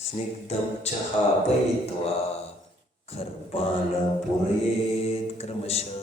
स्निग्धं च हापयित्वा खर्पान पूरयेत् क्रमशः।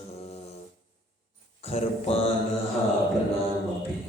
खर्पान हापनामपि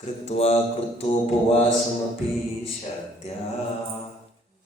कृत्वा कृतोपवासमपि श्रद्धा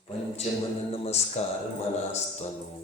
पंचमन नमस्कार मनास्तनु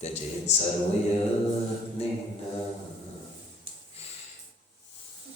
त्यजेत् सर्वयत्नेन।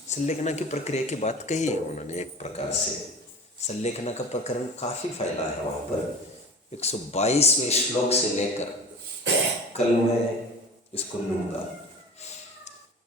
संलेखना की प्रक्रिया की बात कही है उन्होंने एक प्रकार से। संलेखना का प्रकरण काफी फैला है वहां पर। 122वें श्लोक से लेकर, कल मैं इसको लूंगा,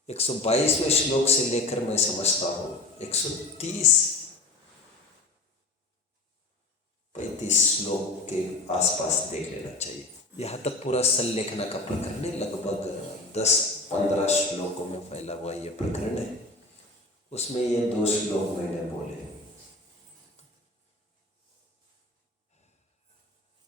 122वें श्लोक से लेकर मैं समझता हूँ 130-35 श्लोक के आसपास देख लेना चाहिए। यहाँ तक पूरा संलेखना का प्रकरण है, लगभग 10-15 श्लोकों में फैला हुआ ये प्रकरण है। उसमें ये 2 श्लोक मैंने बोले।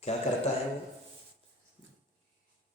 क्या करता है वो?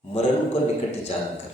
मरण को निकट जानकर,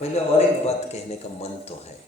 पहले और एक बात कहने का मन तो है,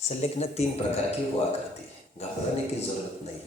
संलेखना 3 प्रकार की हुआ करती है, घबराने की जरूरत नहीं।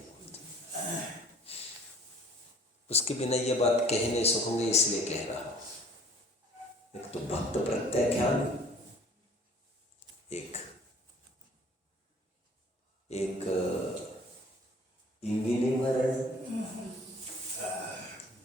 उसके बिना ये बात कह नहीं सकूंगे इसलिए कह रहा हूं। एक तो भक्त प्रत्याख्यान, एक इंगिनी मरण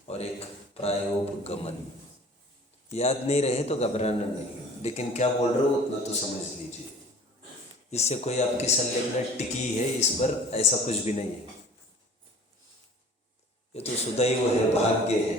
और एक प्रायोपगमन। याद नहीं रहे तो घबराना नहीं, लेकिन क्या बोल रहे हो उतना तो समझ लीजिए। इससे कोई आपकी संलेखना टिकी है इस पर, ऐसा कुछ भी नहीं है। ये तो सदैव है, भाग्य है।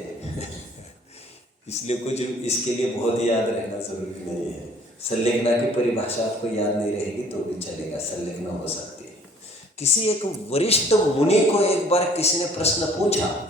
इसलिए कुछ इसके लिए बहुत याद रहना जरूरी नहीं है। संलेखना की परिभाषा आपको याद नहीं रहेगी तो भी चलेगा, संलेखना हो सकती है। किसी एक वरिष्ठ मुनि को एक बार किसी ने प्रश्न पूछा,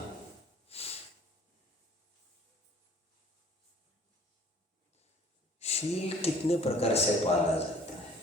शील कितने प्रकार से पाला जाता है?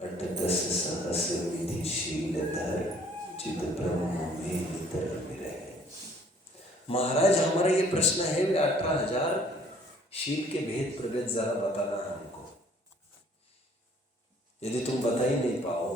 8-10 सहस्र विधि शीलधर चित ब्रह्म में नितर रहे। महाराज हमारा ये प्रश्न है, 18,000 शील के भेद प्रभेद जरा बताना हमको। यदि तुम बता ही नहीं पाओ,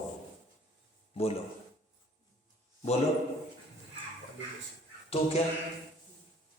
बोलो बोलो तो क्या,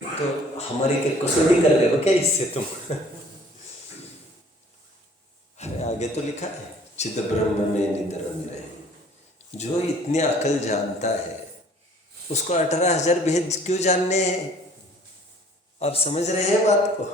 तो हमारी क्या कसौटी कर रहे हो क्या इससे तुम? आगे तो लिखा है चित ब्रह्म में निद्रम रहे। जो इतनी अकल जानता है उसको 18,000 भेद क्यों जानने हैं? आप समझ रहे हैं बात को?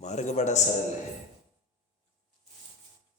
मार्ग बड़ा सरल है,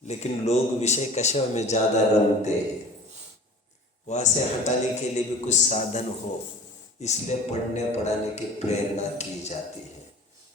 लेकिन लोग विषय कषय में ज्यादा रमते, वहां से हटाने के लिए भी कुछ साधन हो, इसलिए पढ़ने पढ़ाने की प्रेरणा की जाती है।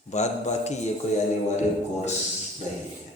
बात बाकी ये कोई अनिवार्य कोर्स नहीं है।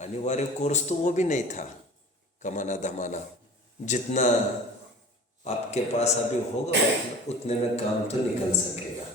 अनिवार्य कोर्स तो वो भी नहीं था, कमाना धमाना। जितना आपके पास अभी होगा उतने में काम तो निकल सकेगा,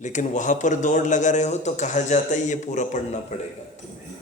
लेकिन वहां पर दौड़ लगा रहे हो तो कहा जाता है ये पूरा पढ़ना पड़ेगा, तुम्हें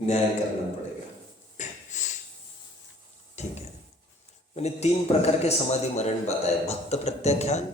न्याय करना पड़ेगा। ठीक है, मैंने 3 प्रकार के समाधि मरण बताए, भक्त प्रत्याख्यान,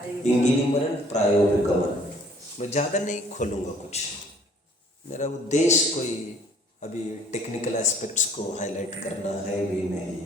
इंगिनी मरण, प्रायोगिक गमन। मैं ज़्यादा नहीं खोलूँगा कुछ, मेरा उद्देश्य कोई अभी टेक्निकल एस्पेक्ट्स को हाईलाइट करना है भी नहीं,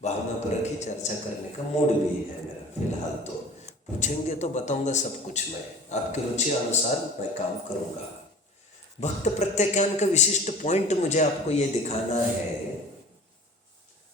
भावना पर ही चर्चा करने का मूड भी है मेरा फिलहाल। तो पूछेंगे तो बताऊंगा सब कुछ, मैं आपकी रुचि अनुसार मैं काम करूंगा। भक्त प्रत्याख्यान का विशिष्ट पॉइंट मुझे आपको ये दिखाना है।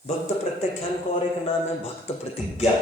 भक्त प्रत्याख्यान का और एक नाम है भक्त प्रतिज्ञा।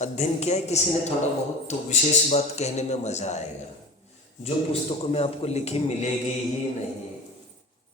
अध्ययन किया है किसी ने थोड़ा बहुत, तो विशेष बात कहने में मजा आएगा। जो पुस्तकों में आपको लिखी मिलेगी ही नहीं,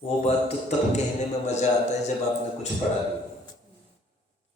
वो बात तो तब कहने में मजा आता है जब आपने कुछ पढ़ा भी,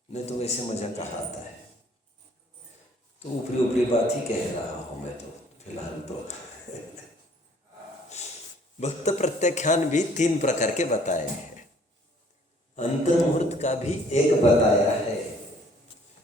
नहीं तो वैसे मजा कहाँ आता है। तो ऊपरी ऊपरी बात ही कह रहा हूँ मैं तो फिलहाल तो। भक्त प्रत्याख्यान भी 3 प्रकार के बताए हैं, अंत मुहूर्त का भी एक बताया है।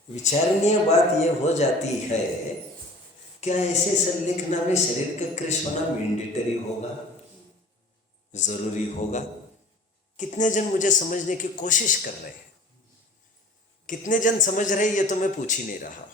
विचारणीय बात यह हो जाती है, क्या ऐसे संलेखना में शरीर का कृश होना मैंडेटरी होगा, जरूरी होगा? कितने जन मुझे समझने की कोशिश कर रहे हैं, कितने जन समझ रहे हैं ये तो मैं पूछ ही नहीं रहा।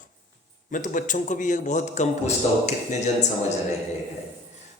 मैं तो बच्चों को भी ये बहुत कम पूछता हूँ कितने जन समझ रहे हैं।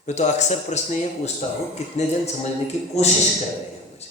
मैं तो अक्सर प्रश्न ये पूछता हूँ कितने जन समझने की कोशिश कर रहे हैं मुझे।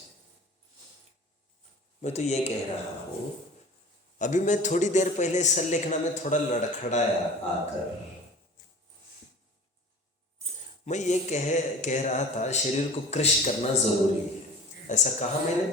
मैं तो ये कह रहा हूँ, अभी मैं थोड़ी देर पहले संलेखना में थोड़ा लड़खड़ाया आकर, मैं ये कह रहा था शरीर को कृश करना जरूरी है, ऐसा कहा मैंने,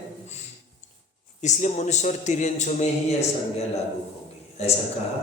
इसलिए मनुष्य और तिर्यंशों में ही यह संज्ञा लागू होगी, ऐसा कहा।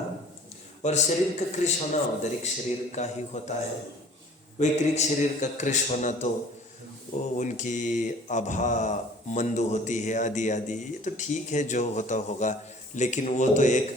और शरीर का कृश होना औदरिक शरीर का ही होता है, वैक्रिक शरीर का कृश होना तो वो उनकी आभा मंद होती है आदि आदि, ये तो ठीक है जो होता होगा, लेकिन वो तो एक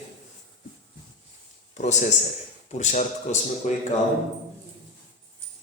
प्रोसेस है, पुरुषार्थ को उसमें कोई काम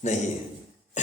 नहीं है।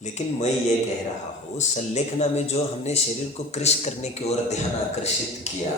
लेकिन मैं ये कह रहा हूँ संलेखना में जो हमने शरीर को कृश करने की ओर ध्यान आकर्षित किया,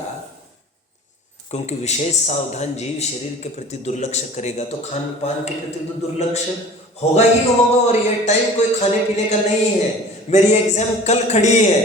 क्योंकि विशेष सावधान जीव शरीर के प्रति दुर्लक्ष्य करेगा तो खान पान के प्रति तो दुर्लक्ष्य होगा ही होगा। और ये टाइम कोई खाने पीने का नहीं है, मेरी एग्जाम कल खड़ी है,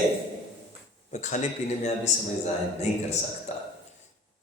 मैं खाने पीने में अभी समय जाया नहीं कर सकता,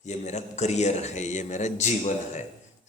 ये मेरा करियर है, ये मेरा जीवन है,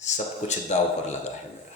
सब कुछ दाव पर लगा है मेरा।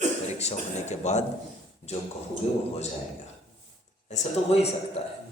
परीक्षा होने के बाद जो कहोगे वो हो जाएगा, ऐसा तो हो ही सकता है।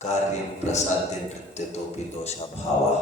कार्य प्रसाद्य नृत्य तो भी दोषा भावा,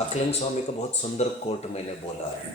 अकलन स्वामी का बहुत सुंदर कोट मैंने बोला है।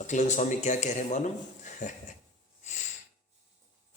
अकलन स्वामी क्या कह रहे हैं मालूम?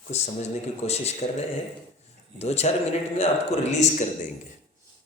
कुछ समझने की कोशिश कर रहे हैं, 2-4 मिनट में आपको रिलीज कर देंगे,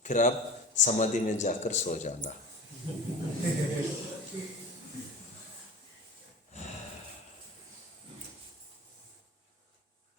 फिर आप समाधि में जाकर सो जाना।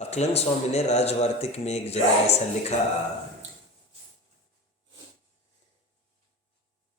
अकलन स्वामी ने राजवार्तिक में एक जगह ऐसा लिखा,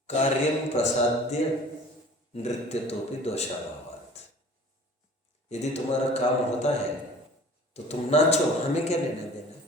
कार्यम प्रसाद्य नृत्य तो भी दोषाभावात्। यदि तुम्हारा काम होता है तो तुम नाचो, हमें क्या लेना देना,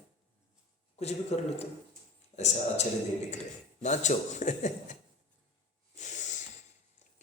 कुछ भी कर लो तुम, ऐसा आचार्य देव लिख रहे, नाचो।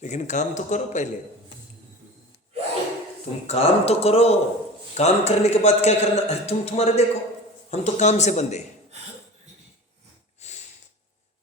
लेकिन काम तो करो पहले, तुम काम तो करो, काम करने के बाद क्या करना? अरे तुम्हारे देखो, हम तो काम से बंधे।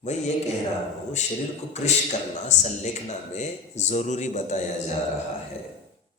मैं ये कह रहा हूँ शरीर को कृश करना संलेखना में जरूरी बताया जा रहा है।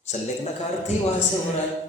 संलेखना का अर्थ ही वहां से हो रहा है,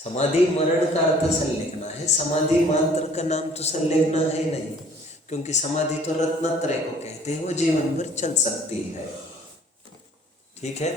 समाधि मरण का अर्थ संलेखना है, समाधि मात्र का नाम तो संलेखना है नहीं, क्योंकि समाधि तो रत्नत्रय को कहते हैं, वो जीवन भर चल सकती है। ठीक है।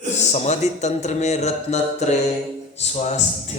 समाधि तंत्र में रत्नत्रय, स्वास्थ्य,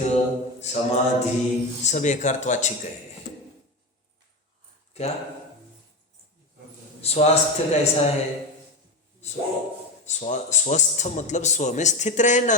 समाधि सब एकार्थवाचिक है। क्या स्वास्थ्य कैसा है? स्वस्थ मतलब स्व में स्थित रहना,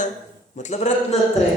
मतलब रत्नत्रय।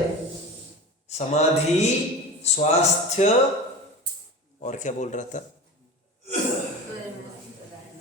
समाधि, स्वास्थ्य और क्या बोल रहा था?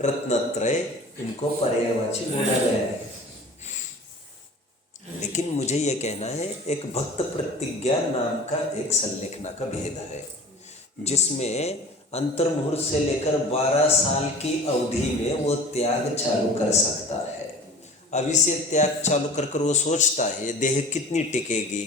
रत्नत्रय, इनको पर्यायवाची बोला गया है। लेकिन मुझे यह कहना है, एक भक्त प्रतिज्ञा नाम का एक संलेखना का भेद है, जिसमें अंतर्मुहूर्त से लेकर 12 साल की अवधि में वो त्याग चालू कर सकता है। अभी से त्याग चालू कर वो सोचता है ये देह कितनी टिकेगी,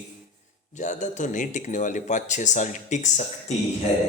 ज़्यादा तो नहीं टिकने वाली, 5-6 साल टिक सकती है।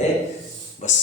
बस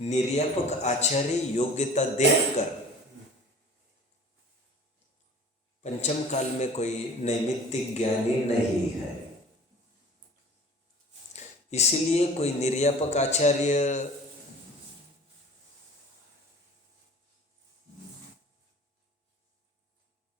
निर्यापक आचार्य योग्यता देखकर पंचम काल में कोई नैमित्तिक ज्ञानी नहीं है, इसलिए कोई निर्यापक आचार्य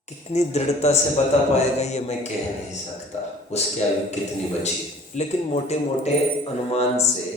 कितनी दृढ़ता से बता पाएगा ये मैं कह नहीं सकता, उसकी आयु कितनी बची। लेकिन मोटे मोटे अनुमान से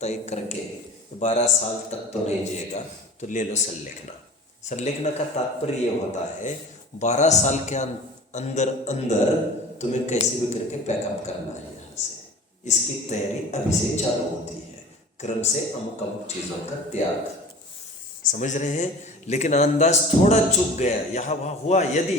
तय करके 12 साल तक तो नहीं जिएगा तो ले लो संलेखना। संलेखना का तात्पर्य ये होता है 12 साल के अंदर अंदर तुम्हें कैसे भी करके पैकअप करना है यहाँ से। इसकी तैयारी अभी से चालू होती है, क्रम से अमुक अमुक चीज़ों का त्याग। समझ रहे हैं? लेकिन अंदाज थोड़ा चूक गया, यहाँ वहाँ हुआ, यदि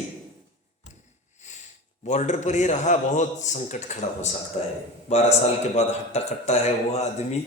बॉर्डर पर ही रहा, बहुत संकट खड़ा हो सकता है। 12 साल के बाद हट्टा कट्टा है वह आदमी,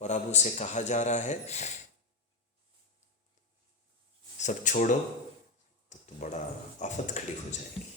और अब उसे कहा जा रहा है सब छोड़ो, तो बड़ा आफत खड़ी हो जाएगी।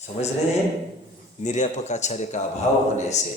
समझ रहे हैं? निर्यापक आचार्य का अभाव होने से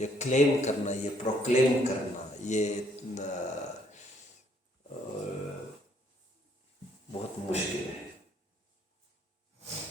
ये क्लेम करना, ये प्रोक्लेम करना, ये बहुत मुश्किल है।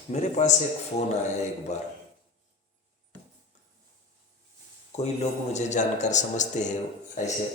मेरे पास एक फ़ोन आया एक बार, कोई लोग मुझे जानकर समझते हैं, ऐसे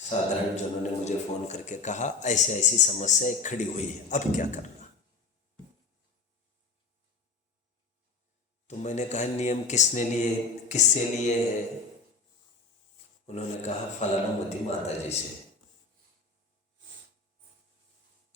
साधारण जनों ने मुझे फ़ोन करके कहा ऐसे ऐसी समस्या एक खड़ी हुई है, अब क्या करना। तो मैंने कहा नियम किसने लिए, किससे लिए है? उन्होंने कहा फलाना मती माता जी से।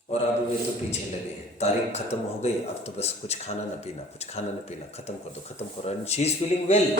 और अब वे तो पीछे लगे, तारीख खत्म हो गई, अब तो बस कुछ खाना न पीना, कुछ खाना न पीना, खत्म कर दो, खत्म करो। And she is feeling well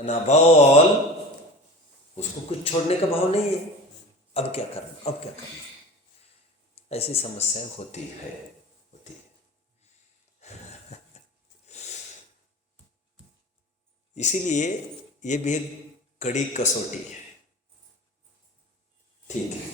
and above all उसको कुछ छोड़ने का भाव नहीं है। अब क्या करना, अब क्या करना, ऐसी समस्याएं होती है। इसीलिए ये भी एक कड़ी कसौटी है। ठीक है,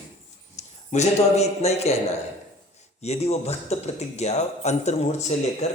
मुझे तो अभी इतना ही कहना है। यदि वो भक्त प्रतिज्ञा अंतर्मुहूर्त से लेकर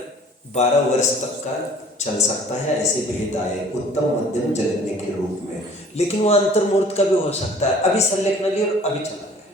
12 वर्ष तक का चल सकता है, ऐसे भेद आए उत्तम मध्यम जगन्य के रूप में, लेकिन वो अंतर्मुहूर्त का भी हो सकता है। अभी संलेखना लिया और अभी चला गया,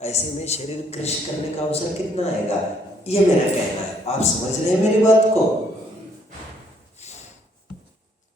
ऐसे में शरीर कृषि करने का अवसर कितना आएगा, ये मेरा कहना है। आप समझ रहे हैं मेरी बात को?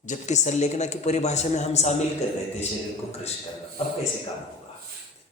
जबकि संलेखना की परिभाषा में हम शामिल कर रहे थे शरीर को कृषि करना, अब कैसे काम होगा?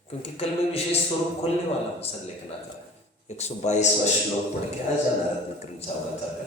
क्योंकि कल मैं विशेष स्वरूप खोलने वाला हूँ संलेखना का। 122वां श्लोक पढ़ के आ जाना रत्नक्रम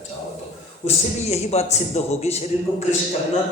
चाहो तो उससे भी यही बात सिद्ध होगी, शरीर को कृषि करना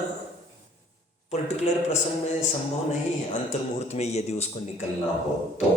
पर्टिकुलर प्रसंग में संभव नहीं है, अंतर्मुहूर्त में यदि उसको निकलना हो तो।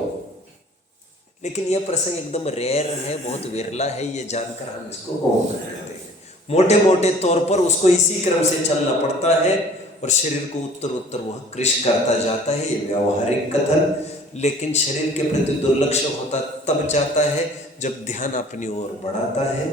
लेकिन यह प्रसंग एकदम रेयर है, बहुत विरला है, ये जानकर हम इसको होम कर देते हैं। मोटे मोटे तौर पर उसको इसी क्रम से चलना पड़ता है और शरीर को उत्तर उत्तर वह कृषि करता जाता है, ये व्यावहारिक कथन। लेकिन शरीर के प्रति दुर्लक्ष्य होता तब जाता है जब ध्यान अपनी ओर बढ़ाता है,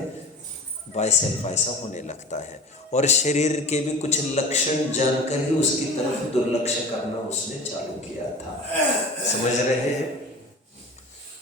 बायसेल्फ ऐसा होने लगता है, और शरीर के भी कुछ लक्षण जानकर ही उसकी तरफ दुर्लक्ष्य करना उसने चालू किया था। समझ रहे हैं?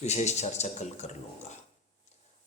विशेष चर्चा कल कर लूँगा।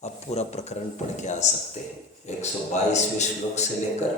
अब पूरा प्रकरण पढ़ के आ सकते हैं, 122वें श्लोक से लेकर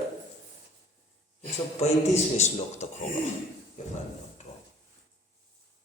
135वें श्लोक तक होगा,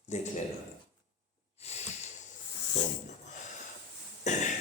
देख लेना। ओम नमः।